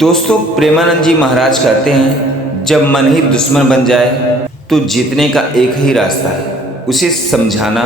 दोस्तों, प्रेमानंद जी महाराज कहते हैं, जब मन ही दुश्मन बन जाए तो जीतने का एक ही रास्ता है, उसे समझाना,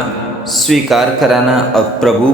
स्वीकार कराना और प्रभु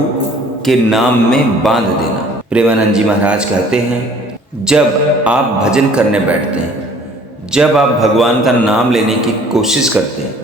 के नाम में बांध देना। प्रेमानंद जी महाराज कहते हैं, जब आप भजन करने बैठते हैं, जब आप भगवान का नाम लेने की कोशिश करते हैं,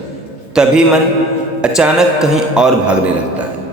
तभी मन अचानक कहीं और भागने लगता है।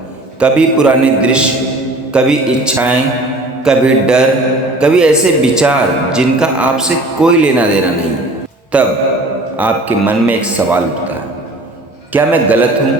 कभी पुराने दृश्य, कभी इच्छाएं, कभी डर, कभी ऐसे विचार जिनका आपसे कोई लेना देना नहीं है। तब आपके मन में एक सवाल उठता है, क्या मैं गलत हूँ?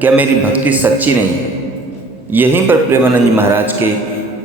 क्या मेरी भक्ति सच्ची नहीं है? यहीं पर प्रेमानंद जी महाराज के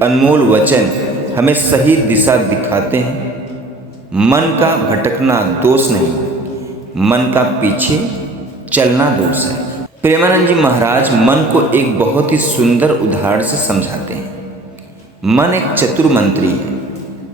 अनमोल वचन हमें सही दिशा दिखाते हैं। मन का भटकना दोष नहीं, मन का पीछे चलना दोष है। प्रेमानंद जी महाराज मन को एक बहुत ही सुंदर उदाहरण से समझाते हैं। मन एक चतुर मंत्री है,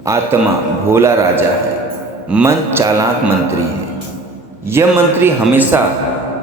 आत्मा भोला राजा है, मन चालाक मंत्री है। यह मंत्री हमेशा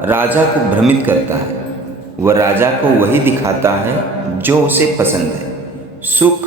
राजा को भ्रमित करता है। वह राजा को वही दिखाता है जो उसे पसंद है, सुख,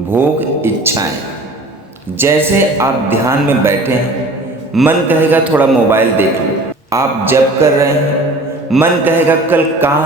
भोग, इच्छाएं। जैसे आप ध्यान में बैठे हैं, मन कहेगा थोड़ा मोबाइल देख लो। आप जप कर रहे हैं, मन कहेगा कल का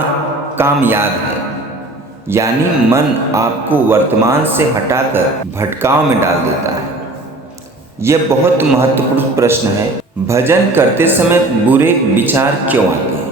काम याद है। यानी मन आपको वर्तमान से हटाकर भटकाव में डाल देता है। यह बहुत महत्वपूर्ण प्रश्न है, भजन करते समय बुरे विचार क्यों आते हैं?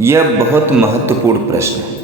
यह बहुत महत्वपूर्ण प्रश्न है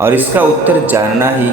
और इसका उत्तर जानना ही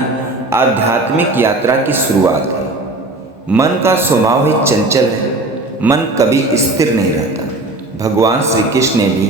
आध्यात्मिक यात्रा की शुरुआत है। मन का स्वभाव ही चंचल है, मन कभी स्थिर नहीं रहता। भगवान श्री कृष्ण ने भी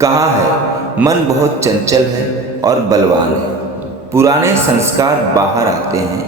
कहा है, मन बहुत चंचल है और बलवान है। पुराने संस्कार बाहर आते हैं,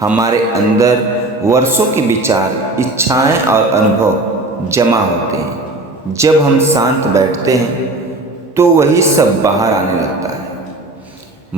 हमारे अंदर वर्षों के विचार, इच्छाएं और अनुभव जमा होते हैं। जब हम शांत बैठते हैं तो वही सब बाहर आने लगता है।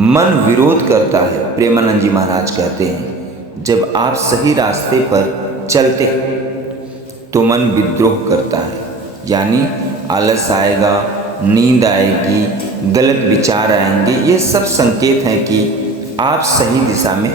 मन विरोध करता है। प्रेमानंद जी महाराज कहते हैं, जब आप सही रास्ते पर चलते हैं तो मन विद्रोह करता है, यानी आलस आएगा, नींद आएगी, गलत विचार आएंगे। ये सब संकेत हैं कि आप सही दिशा में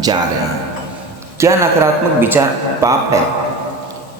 जा रहे हैं। क्या नकारात्मक विचार पाप है?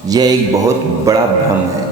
यह एक बहुत बड़ा भ्रम है।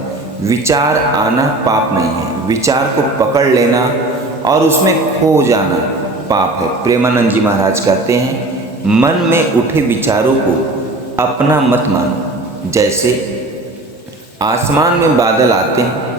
विचार आना पाप नहीं है, विचार को पकड़ लेना और उसमें खो जाना पाप है। प्रेमानंद जी महाराज कहते हैं, मन में उठे विचारों को अपना मत मानो। जैसे आसमान में बादल आते हैं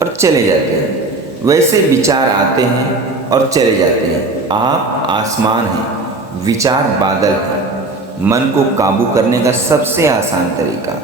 और चले जाते हैं, वैसे विचार आते हैं और चले जाते हैं। आप आसमान हैं, विचार बादल हैं। मन को काबू करने का सबसे आसान तरीका।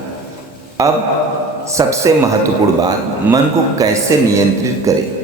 अब सबसे महत्वपूर्ण बात, मन को कैसे नियंत्रित करें?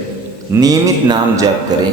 नियमित नाम जप करें,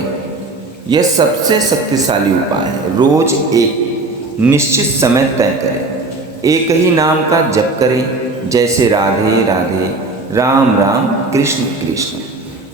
यह सबसे शक्तिशाली उपाय है। रोज एक निश्चित समय तय करें, एक ही नाम का जप करें, जैसे राधे राधे, राम राम, कृष्ण कृष्ण।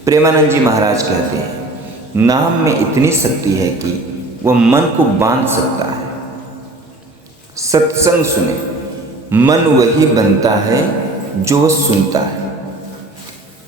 प्रेमानंद जी महाराज कहते हैं, नाम में इतनी शक्ति है कि वह मन को बांध सकता है। सत्संग सुने, मन वही बनता है जो वह सुनता है।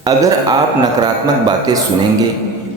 अगर आप नकारात्मक बातें सुनेंगे,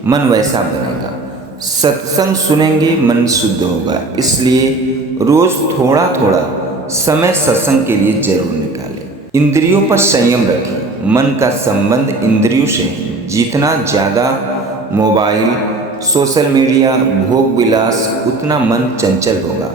मन वैसा बनेगा। सत्संग सुनेंगे, मन शुद्ध होगा। इसलिए रोज थोड़ा थोड़ा समय सत्संग के लिए जरूर निकालें। इंद्रियों पर संयम रखें। मन का संबंध इंद्रियों से है। जितना ज़्यादा मोबाइल, सोशल मीडिया, भोग विलास, उतना मन चंचल होगा।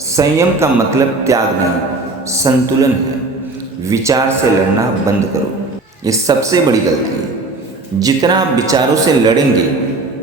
संयम का मतलब त्याग नहीं, संतुलन है। विचार से लड़ना बंद करो, ये सबसे बड़ी गलती है। जितना आप विचारों से लड़ेंगे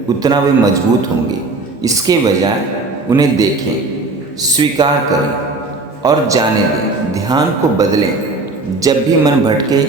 उतना वे मजबूत होंगे। इसके बजाय उन्हें देखें, स्वीकार करें और जाने दें। ध्यान को बदलें, जब भी मन भटके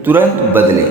तुरंत बदलें।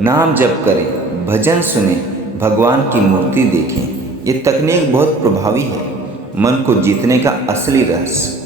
नाम जप करें, भजन सुने, भगवान की मूर्ति देखें। ये तकनीक बहुत प्रभावी है। मन को जीतने का असली रहस्य।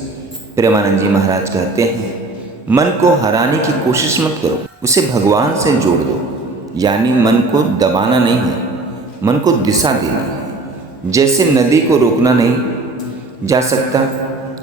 प्रेमानंद जी महाराज कहते हैं, मन को हराने की कोशिश मत करो, उसे भगवान से जोड़ दो। यानी मन को दबाना नहीं है, मन को दिशा देनी है। जैसे नदी को रोकना नहीं जा सकता,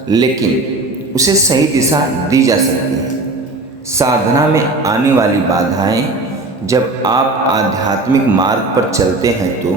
लेकिन उसे सही दिशा दी जा सकती है। साधना में आने वाली बाधाएं, जब आप आध्यात्मिक मार्ग पर चलते हैं तो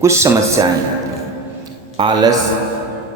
कुछ समस्याएं आती हैं। आलस,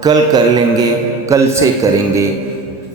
कल कर लेंगे, कल से करेंगे,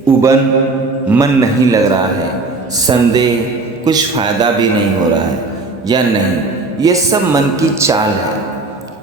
उबन, मन नहीं लग रहा है, संदेह, कुछ फायदा भी नहीं हो रहा है या नहीं, ये सब मन की चाल है।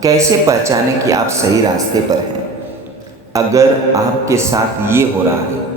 कैसे पहचाने कि आप सही रास्ते पर हैं? अगर आपके साथ ये हो रहा है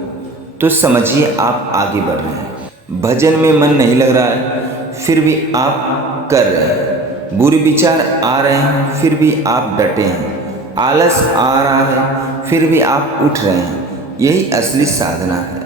तो समझिए आप आगे बढ़ रहे हैं। भजन में मन नहीं लग रहा है फिर भी आप कर रहे हैं। बुरे विचार आ रहे हैं फिर भी आप डटे हैं। आलस आ रहा है फिर भी आप उठ रहे हैं। यही असली साधना है।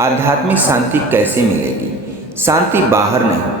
आध्यात्मिक शांति कैसे मिलेगी? शांति बाहर नहीं,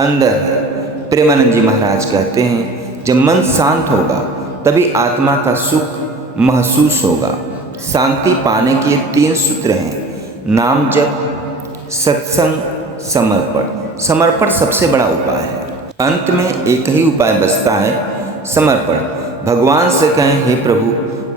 अंदर है। प्रेमानंद जी महाराज कहते हैं, जब मन शांत होगा तभी आत्मा का सुख महसूस होगा। शांति पाने के 3 सूत्र हैं: नाम जप, सत्संग, समर्पण। समर्पण सबसे बड़ा उपाय है। अंत में एक ही उपाय बचता है, समर्पण। भगवान से कहें, हे प्रभु,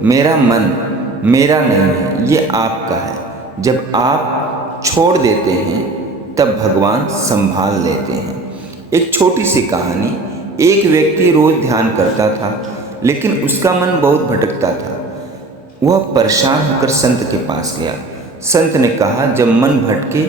मेरा मन मेरा नहीं है, ये आपका है। जब आप छोड़ देते हैं तब भगवान संभाल लेते हैं। एक छोटी सी कहानी। एक व्यक्ति रोज ध्यान करता था लेकिन उसका मन बहुत भटकता था। वह परेशान होकर संत के पास गया। संत ने कहा, जब मन भटके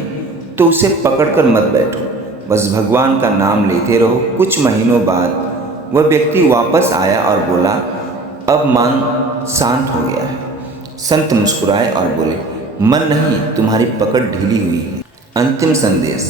तो उसे पकड़कर मत बैठो, बस भगवान का नाम लेते रहो। कुछ महीनों बाद वह व्यक्ति वापस आया और बोला, अब मन शांत हो गया है। संत मुस्कुराए और बोले, मन नहीं, तुम्हारी पकड़ ढीली हुई है। अंतिम संदेश।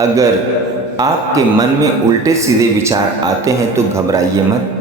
अगर आपके मन में उल्टे सीधे विचार आते हैं तो घबराइए मत।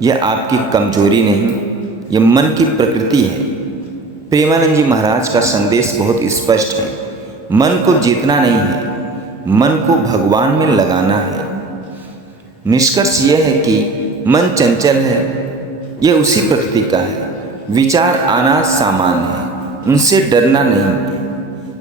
यह आपकी कमजोरी नहीं, यह मन की प्रकृति है। प्रेमानंद जी महाराज का संदेश बहुत स्पष्ट है। मन को जीतना नहीं है, मन को भगवान में लगाना है। निष्कर्ष यह है कि मन चंचल है, यह उसी प्रकृति का है। विचार आना सामान्य है, उनसे डरना नहीं।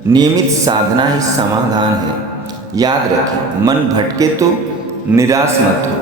नियमित साधना ही समाधान है। याद रखें, मन भटके तो निराश मत हो,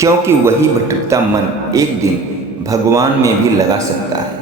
क्योंकि वही भटकता मन एक दिन भगवान में भी लगा सकता है।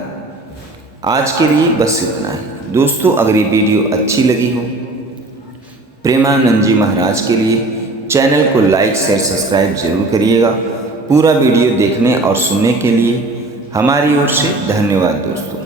आज के लिए बस इतना ही। दोस्तों, अगर ये वीडियो अच्छी लगी हो प्रेमानंद जी महाराज के लिए चैनल को लाइक, शेयर, सब्सक्राइब जरूर करिएगा। पूरा वीडियो देखने और सुनने के लिए हमारी ओर से धन्यवाद दोस्तों।